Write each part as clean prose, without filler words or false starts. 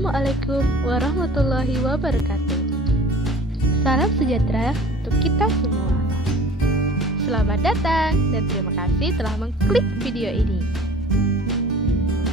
Assalamualaikum warahmatullahi wabarakatuh. Salam sejahtera untuk kita semua. Selamat datang dan terima kasih telah mengklik video ini.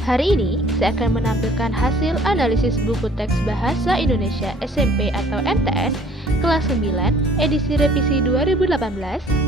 Hari ini saya akan menampilkan hasil analisis buku teks Bahasa Indonesia SMP atau MTS kelas 9 edisi revisi 2018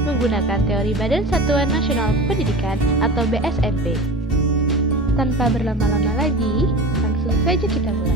menggunakan teori Badan Satuan Nasional Pendidikan atau BSNP. Tanpa berlama-lama lagi, langsung saja kita mulai.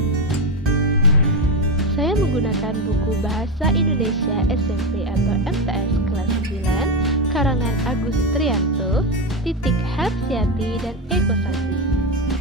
Saya menggunakan buku Bahasa Indonesia SMP atau MTS kelas 9 karangan Agus Trianto, Titik Harsiati dan Eko Sassi.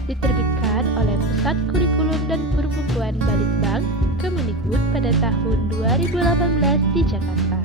Diterbitkan oleh Pusat Kurikulum dan Perbukuan Balitbank Kemendikbud pada tahun 2018 di Jakarta.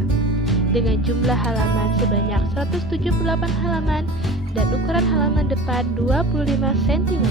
Dengan jumlah halaman sebanyak 178 halaman dan ukuran halaman depan 25 cm.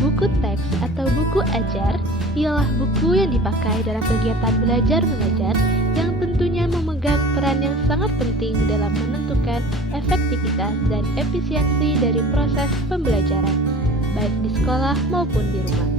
Buku teks atau buku ajar ialah buku yang dipakai dalam kegiatan belajar mengajar yang tentunya memegang peran yang sangat penting dalam menentukan efektivitas dan efisiensi dari proses pembelajaran, baik di sekolah maupun di rumah.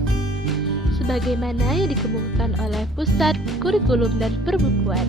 Sebagaimana yang dikemukakan oleh Pusat Kurikulum dan Perbukuan,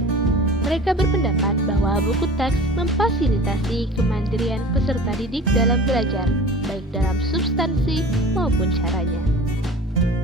mereka berpendapat bahwa buku teks memfasilitasi kemandirian peserta didik dalam belajar, baik dalam substansi maupun caranya.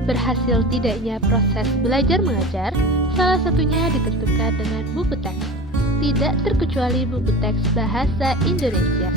Berhasil tidaknya proses belajar mengajar, salah satunya ditentukan dengan buku teks, tidak terkecuali buku teks Bahasa Indonesia.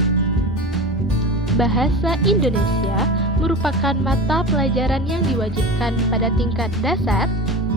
Bahasa Indonesia merupakan mata pelajaran yang diwajibkan pada tingkat dasar,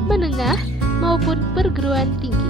menengah, maupun perguruan tinggi.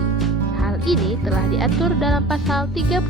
Hal ini telah diatur dalam pasal 37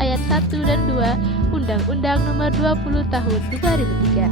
ayat 1 dan 2 Undang-Undang Nomor 20 Tahun 2003.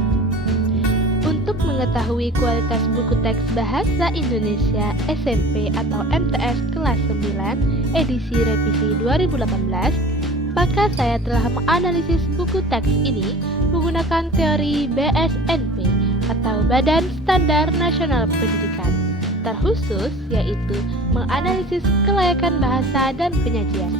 Untuk mengetahui kualitas buku teks Bahasa Indonesia SMP atau MTS kelas 9 edisi revisi 2018, maka saya telah menganalisis buku teks ini menggunakan teori BSNP atau Badan Standar Nasional Pendidikan, terkhusus yaitu menganalisis kelayakan bahasa dan penyajian.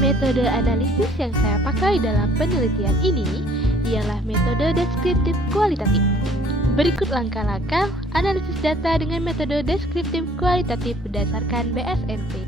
Metode analisis yang saya pakai dalam penelitian ini ialah metode deskriptif kualitatif. Berikut langkah-langkah analisis data dengan metode deskriptif kualitatif berdasarkan BSNP.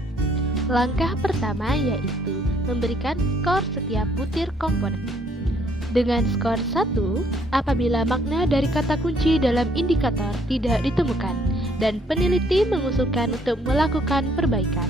Langkah pertama yaitu memberikan skor setiap butir komponen. Dengan skor 1, apabila makna dari kata kunci dalam indikator tidak ditemukan dan peneliti mengusulkan untuk melakukan perbaikan.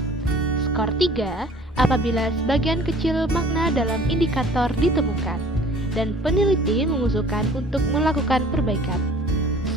Skor 3, apabila sebagian kecil makna dalam indikator ditemukan dan peneliti mengusulkan untuk melakukan perbaikan.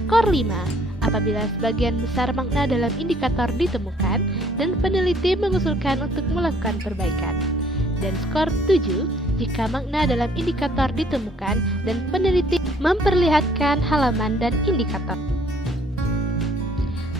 Skor 5, apabila sebagian besar makna dalam indikator ditemukan dan peneliti mengusulkan untuk melakukan perbaikan. Dan skor 7, jika makna dalam indikator ditemukan dan peneliti memperlihatkan halaman dan indikator.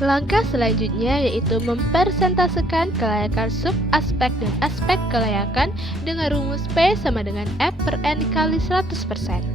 Langkah selanjutnya yaitu mempersentasekan kelayakan sub-aspek dan aspek kelayakan dengan rumus P sama dengan F per N dikali 100%.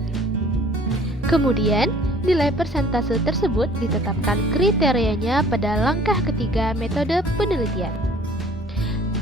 Kemudian, nilai persentase tersebut ditetapkan kriterianya pada langkah ketiga metode penelitian.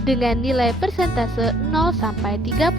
Dengan nilai persentase 0 sampai 39%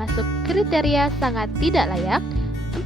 masuk kriteria sangat tidak layak,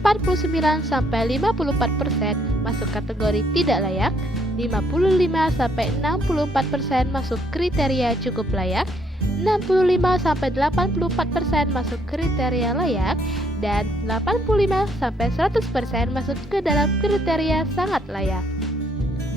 49 sampai 54% masuk kategori tidak layak, 55 sampai 64% masuk kriteria cukup layak, 65 sampai 84% masuk kriteria layak, dan 85 sampai 100% masuk ke dalam kriteria sangat layak.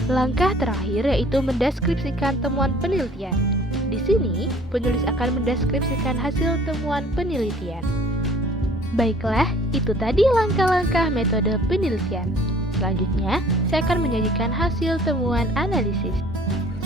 Langkah terakhir yaitu mendeskripsikan temuan penelitian. Di sini, penulis akan mendeskripsikan hasil temuan penelitian. Baiklah, itu tadi langkah-langkah metode penelitian. Selanjutnya, saya akan menyajikan hasil temuan analisis.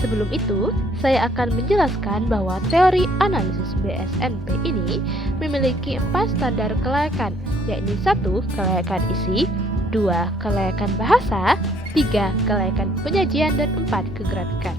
Sebelum itu, saya akan menjelaskan bahwa teori analisis BSNP ini memiliki 4 standar kelayakan, yakni 1. Kelayakan isi, 2. Kelayakan bahasa, 3. Kelayakan penyajian, dan 4. Kegrafikan.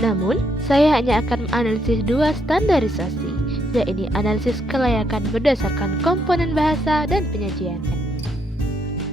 Namun, saya hanya akan menganalisis 2 standarisasi, yaitu analisis kelayakan berdasarkan komponen bahasa dan penyajian.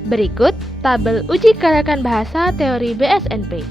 Berikut tabel uji kelayakan bahasa teori BSNP.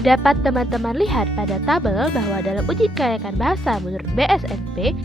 Dapat teman-teman lihat pada tabel bahwa dalam uji kelayakan bahasa menurut BSNP,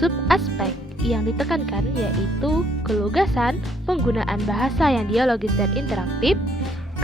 sub-aspek yang ditekankan yaitu kelugasan, penggunaan bahasa yang dialogis dan interaktif,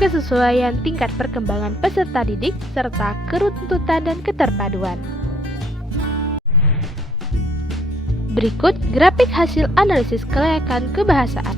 kesesuaian tingkat perkembangan peserta didik, serta keruntutan dan keterpaduan. Berikut grafik hasil analisis kelayakan kebahasaan.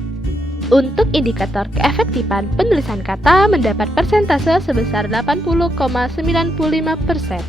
Untuk indikator keefektifan penulisan kata mendapat persentase sebesar 80,95%.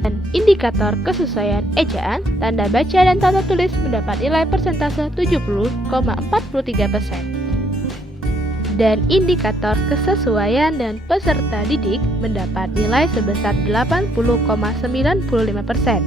Dan indikator kesesuaian ejaan, tanda baca dan tata tulis mendapat nilai persentase 70,43%. Dan indikator kesesuaian dan peserta didik mendapat nilai sebesar 80,95%.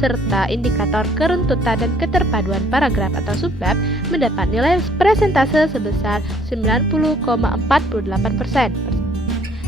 Serta indikator keruntutan dan keterpaduan paragraf atau subbab mendapat nilai persentase sebesar 90,48%.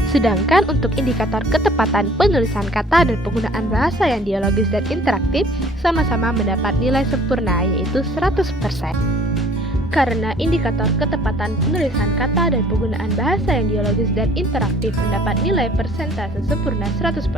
Sedangkan untuk indikator ketepatan penulisan kata dan penggunaan bahasa yang dialogis dan interaktif sama-sama mendapat nilai sempurna yaitu 100%. Karena indikator ketepatan penulisan kata dan penggunaan bahasa yang dialogis dan interaktif mendapat nilai persentase sempurna 100%,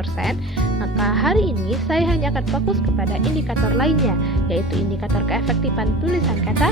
maka hari ini saya hanya akan fokus kepada indikator lainnya, yaitu indikator keefektifan tulisan kata,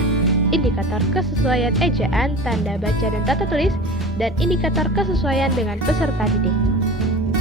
indikator kesesuaian ejaan, tanda baca dan tata tulis, dan indikator kesesuaian dengan peserta didik.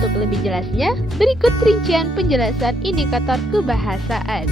Untuk lebih jelasnya, berikut rincian penjelasan indikator kebahasaan.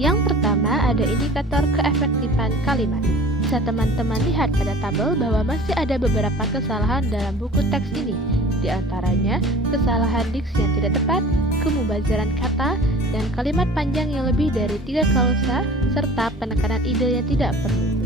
Yang pertama ada indikator keefektifan kalimat. Bisa teman-teman lihat pada tabel bahwa masih ada beberapa kesalahan dalam buku teks ini. Di antaranya, kesalahan diksi yang tidak tepat, kemubazaran kata, dan kalimat panjang yang lebih dari 3 klausa, serta penekanan ide yang tidak perlu.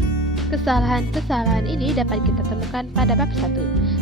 Kesalahan-kesalahan ini dapat kita temukan pada bab 1,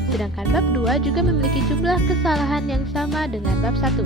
sedangkan bab 2 juga memiliki jumlah kesalahan yang sama dengan bab 1.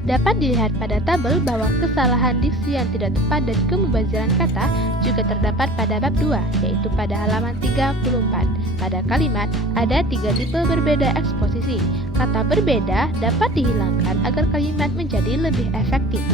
Dapat dilihat pada tabel bahwa kesalahan diksi yang tidak tepat dan kemubazaran kata juga terdapat pada bab 2, yaitu pada halaman 34. Pada kalimat, ada 3 tipe berbeda eksposisi. Kata berbeda dapat dihilangkan agar kalimat menjadi lebih efektif.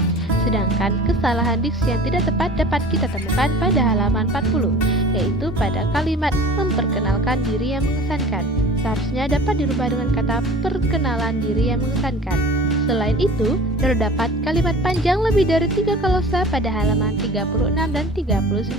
Sedangkan kesalahan diksi yang tidak tepat dapat kita temukan pada halaman 40, yaitu pada kalimat memperkenalkan diri yang mengesankan. Seharusnya dapat dirubah dengan kata perkenalan diri yang mengesankan. Selain itu, terdapat kalimat panjang lebih dari 3 klausa pada halaman 36 dan 39.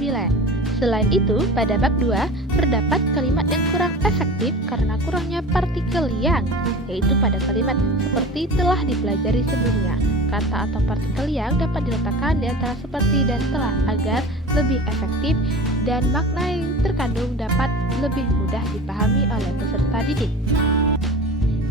Selain itu, pada bab 2, terdapat kalimat yang kurang efektif karena kurangnya partikel yang, yaitu pada kalimat seperti telah dipelajari sebelumnya. Kata atau partikel yang dapat diletakkan di antara seperti dan telah agar lebih efektif dan makna yang terkandung dapat lebih mudah dipahami oleh peserta didik.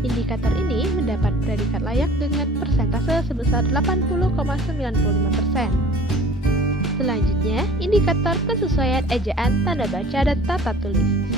Indikator ini mendapat predikat layak dengan persentase sebesar 80,95%. Selanjutnya, indikator kesesuaian ejaan, tanda baca, dan tata tulis.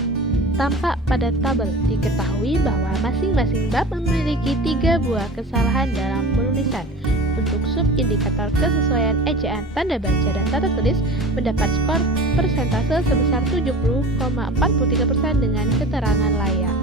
Tampak pada tabel, diketahui bahwa masing-masing bab memiliki 3 buah kesalahan dalam penulisan. Untuk sub-indikator kesesuaian ejaan, tanda baca, dan tata tulis mendapat skor persentase sebesar 70,43% dengan keterangan layak.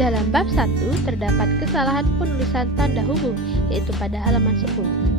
Dalam bab 1 terdapat kesalahan penulisan tanda hubung, yaitu pada halaman 10,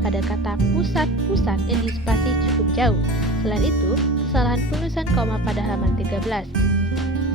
pada kata pusat-pusat yang di spasi cukup jauh. Selain itu, kesalahan penulisan koma pada halaman 13.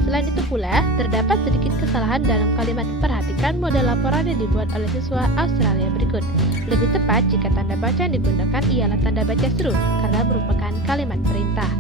Selain itu pula, terdapat sedikit kesalahan dalam kalimat perhatikan model laporan yang dibuat oleh siswa Australia berikut. Lebih tepat jika tanda baca yang digunakan ialah tanda baca seru, karena merupakan kalimat perintah.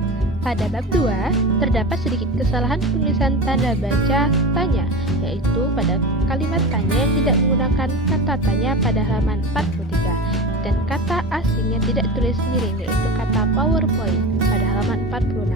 Pada bab 2, terdapat sedikit kesalahan penulisan tanda baca tanya, yaitu pada kalimat tanya yang tidak menggunakan kata tanya pada halaman 43, dan kata asing yang tidak tulis miring, yaitu kata PowerPoint pada halaman 46.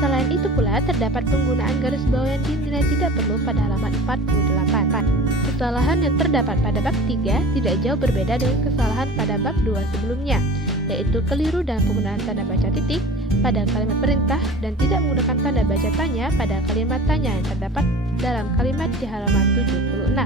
Selain itu pula, terdapat penggunaan garis bawah yang dinilai tidak perlu pada halaman 48. Kesalahan yang terdapat pada bab 3 tidak jauh berbeda dengan kesalahan pada bab 2 sebelumnya, yaitu keliru dalam penggunaan tanda baca titik pada kalimat perintah dan tidak menggunakan tanda baca tanya pada kalimat tanya yang terdapat dalam kalimat di halaman 76.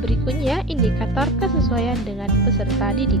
Berikutnya, indikator kesesuaian dengan peserta didik.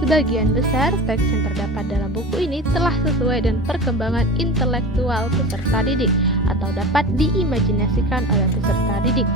Sebagian besar teks yang terdapat dalam buku ini telah sesuai dengan perkembangan intelektual peserta didik atau dapat diimajinasikan oleh peserta didik.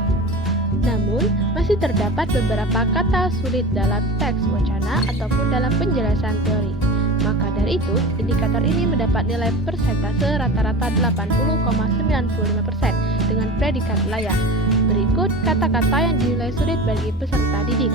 Namun, masih terdapat beberapa kata sulit dalam teks wacana ataupun dalam penjelasan teori. Maka dari itu, indikator ini mendapat nilai persentase rata-rata 80,95% dengan predikat layak. Berikut kata-kata yang dinilai sulit bagi peserta didik.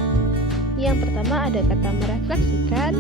Yang pertama ada kata merefleksikan,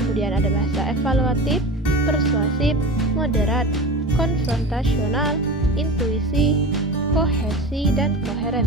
kemudian ada bahasa evaluatif, persuasif, moderat, konfrontasional, intuisi, kohesi, dan koheren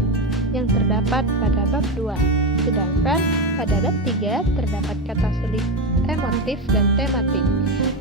yang terdapat pada bab 2. Sedangkan pada bab 3 terdapat kata sulit, emotif, dan tematik.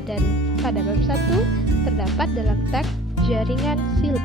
Dan pada bab 1 terdapat dalam teks jaringan silab.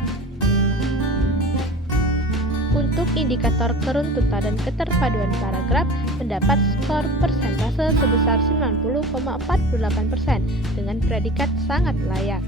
Untuk indikator keruntutan dan keterpaduan paragraf mendapat skor persentase sebesar 90,48% dengan predikat sangat layak.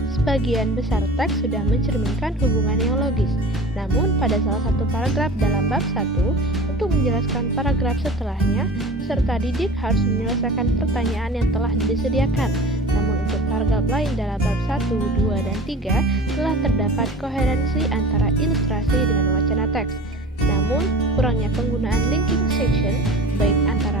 Sebagian besar teks sudah mencerminkan hubungan yang logis. Namun pada salah satu paragraf dalam bab 1, untuk menjelaskan paragraf setelahnya, peserta didik harus menyelesaikan pertanyaan yang telah disediakan. Namun untuk paragraf lain dalam bab 1, 2, dan 3 telah terdapat koherensi antara ilustrasi dengan wacana teks. Namun, kurangnya penggunaan linking section baik antara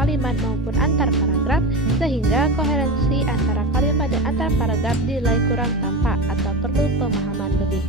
kalimat maupun antar paragraf sehingga koherensi antara kalimat dan antar paragraf dinilai kurang tampak atau perlu pemahaman lebih.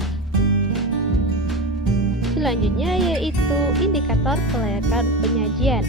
Selanjutnya yaitu indikator kelayakan penyajian.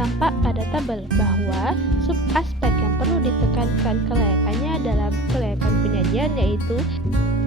Tampak pada tabel bahwa subaspek yang perlu ditekankan kelayakannya dalam kelayakan penyajian yaitu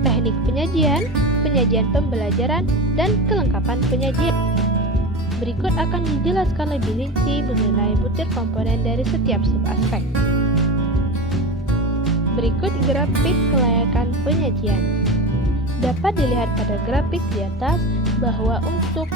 teknik penyajian, penyajian pembelajaran, dan kelengkapan penyajian. Berikut akan dijelaskan lebih rinci mengenai butir komponen dari setiap subaspek. Berikut grafik kelayakan penyajian. Dapat dilihat pada grafik di atas bahwa untuk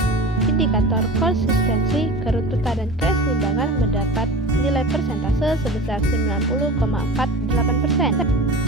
indikator konsistensi, keruntutan, dan keseimbangan mendapat nilai persentase sebesar 90,48%.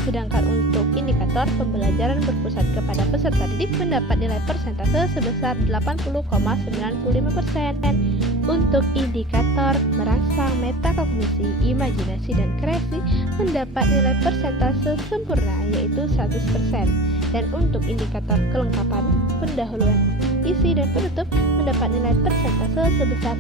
Sedangkan untuk indikator pembelajaran berpusat kepada peserta didik mendapat nilai persentase sebesar 80,95%. Untuk indikator merangsang metakognisi, imajinasi, dan kreasi mendapat nilai persentase sempurna yaitu 100%. Dan untuk indikator kelengkapan, pendahuluan, isi, dan penutup mendapat nilai persentase sebesar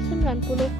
90,29%.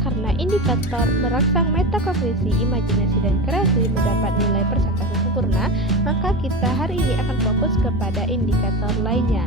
Karena indikator merangsang metakognisi, imajinasi, dan kreasi mendapat nilai persentase sempurna, maka kita hari ini akan fokus kepada indikator lainnya.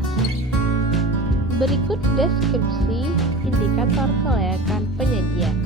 Berikut deskripsi indikator kelayakan penyajian.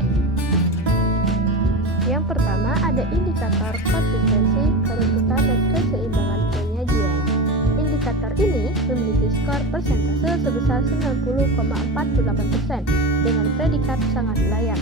Yang pertama ada indikator konsistensi, keruntutan, dan keseimbangan penyajian. Indikator ini memiliki skor persentase sebesar 90,48% dengan predikat sangat layak.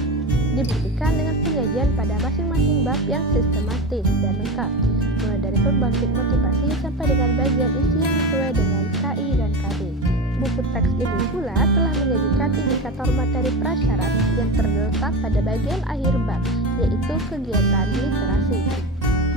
Dibuktikan dengan penyajian pada masing-masing bab yang sistematis dan lengkap, mulai dari pembangkit motivasi sampai dengan bagian isi yang sesuai dengan KI dan KB. Buku teks ini pula telah menyajikan indikator materi prasyarat yang terletak pada bagian akhir bab, yaitu kegiatan literasi.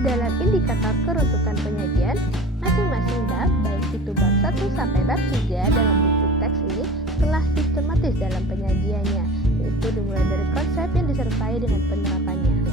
Dalam indikator keruntutan penyajian, masing-masing bab, baik itu bab 1 sampai bab 3 dalam buku teks ini telah sistematis dalam penyajiannya, yaitu dimulai dari konsep yang disertai dengan penerapannya.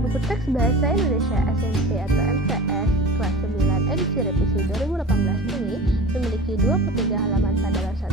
Buku teks Bahasa Indonesia SMP atau MTS kelas 9 edisi revisi 2018 ini memiliki 23 halaman pada bab 1,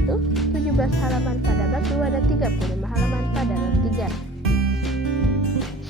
17 halaman pada bab 2, dan 35 halaman pada bab 3.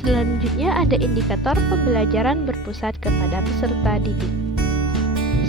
Selanjutnya ada indikator pembelajaran berpusat kepada peserta didik.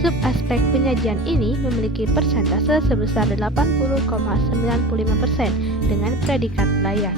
Subaspek penyajian ini memiliki persentase sebesar 80,95% dengan predikat layak.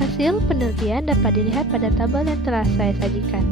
Hasil penelitian dapat dilihat pada tabel yang telah saya sajikan.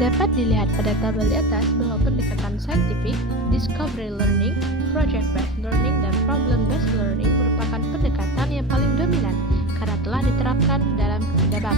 Dapat dilihat pada tabel di atas bahwa pendekatan saintifik, discovery learning, project-based learning, dan problem-based learning merupakan pendekatan yang paling dominan karena telah diterapkan dalam ketiga bab.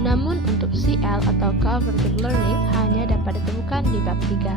Namun untuk CL atau cooperative learning hanya dapat ditemukan di bab 3.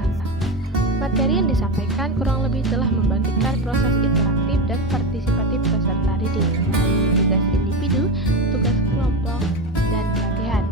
Materi yang disampaikan kurang lebih telah membangkitkan proses interaktif dan partisipatif peserta didik melalui tugas individu, tugas kelompok, dan pelatihan.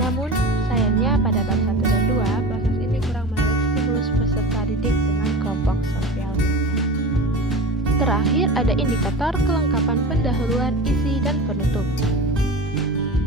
Namun, sayangnya pada bab 1 dan 2, proses ini kurang menarik stimulus peserta didik dengan kelompok sosial. Terakhir, ada indikator kelengkapan pendahuluan, isi, dan penutup.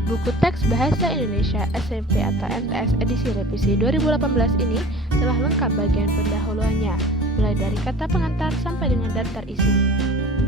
Buku teks Bahasa Indonesia SMP atau MTS edisi revisi 2018 ini telah lengkap bagian pendahuluannya, mulai dari kata pengantar sampai dengan daftar isi.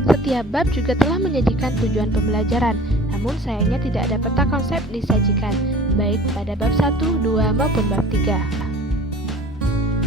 Setiap bab juga telah menyajikan tujuan pembelajaran, namun sayangnya tidak ada peta konsep disajikan, baik pada bab 1, 2, maupun bab 3.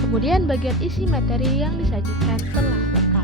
Kemudian bagian isi materi yang disajikan telah lengkap.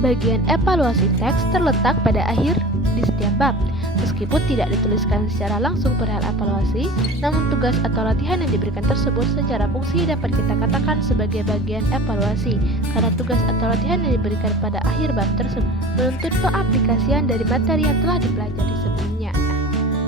Bagian evaluasi teks terletak pada akhir di setiap bab. Meskipun tidak dituliskan secara langsung perihal evaluasi, namun tugas atau latihan yang diberikan tersebut secara fungsi dapat kita katakan sebagai bagian evaluasi, karena tugas atau latihan yang diberikan pada akhir bab tersebut menuntut pengaplikasian dari materi yang telah dipelajari sebelumnya.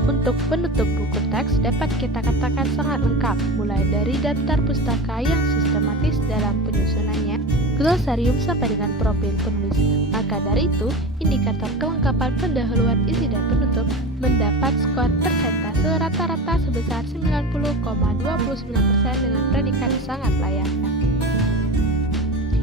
Untuk penutup buku teks dapat kita katakan sangat lengkap, mulai dari daftar pustaka yang sistematis dalam penyusunannya, glosarium sampai dengan profil penulis. Maka dari itu, indikator kelengkapan pendahuluan isi dan penutup mendapat skor persentase rata-rata sebesar 90,29% dengan predikat sangat layak.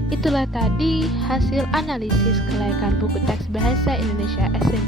Itulah tadi hasil analisis kelayakan buku teks bahasa Indonesia SMP